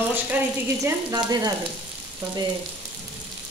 নমস্কার, ইটি কিচেন। রাধে রাধে। তবে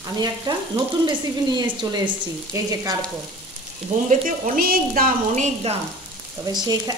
আমি একটা নতুন রেসিপি নিয়ে চলে এসেছি। এই যে কারকল, বোম্বেতে অনেক দাম। তবে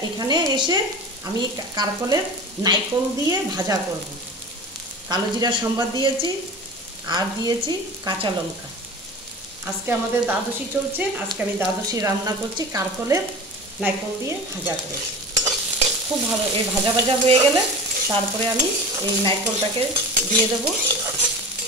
এখানে এসে আমি কারকলের নাইকল দিয়ে ভাজা করব। কালো জিরা সম্বাদ দিয়েছি আর দিয়েছি কাঁচা লঙ্কা। আজকে আমাদের দ্বাদশী চলছে, আজকে আমি দ্বাদশী রান্না করছি কারকলের নাইকল দিয়ে ভাজা করেছি। খুব ভালো। এই ভাজা ভাজা হয়ে গেলে তারপরে আমি এই নাইকলটাকে দিয়ে দেব।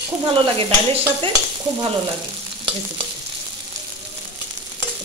খুব ভালো লাগে, ডালের সাথে খুব ভালো লাগে রেসিপিটা।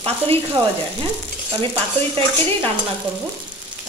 পাতুরি খাওয়া যায়। হ্যাঁ, তো আমি পাতুরি টাইপেরই রান্না করব।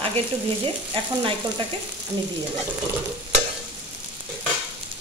আগে একটু ভেজে এখন নাইকলটাকে আমি দিয়ে দেব।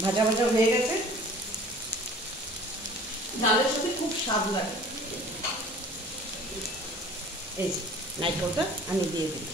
ভাজা ভাজা হয়ে গেছে, ডালের সাথে খুব স্বাদ লাগে। এই যে নাইকলটা আমি দিয়ে দিই।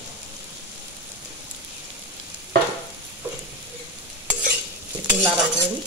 একটু লাড়া করে নিই।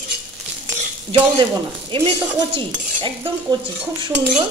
জল দেব না, এমনি তো কচি, একদম কচি, খুব সুন্দর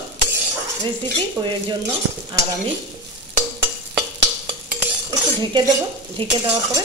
রেসিপি ওই জন্য। আর আমি একটু ঢেকে দেব। ঢেকে দেওয়ার পরে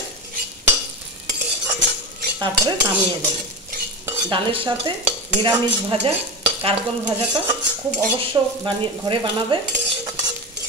তারপরে নামিয়ে দেব। ডালের সাথে নিরামিষ ভাজা কারকল ভাজাটা খুব অবশ্য ঘরে বানাবে,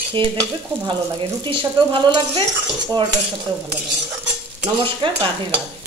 খেয়ে দেখবে খুব ভালো লাগে। রুটির সাথেও ভালো লাগবে, পরোটার সাথেও ভালো লাগবে। নমস্কার, রাধে রাধে।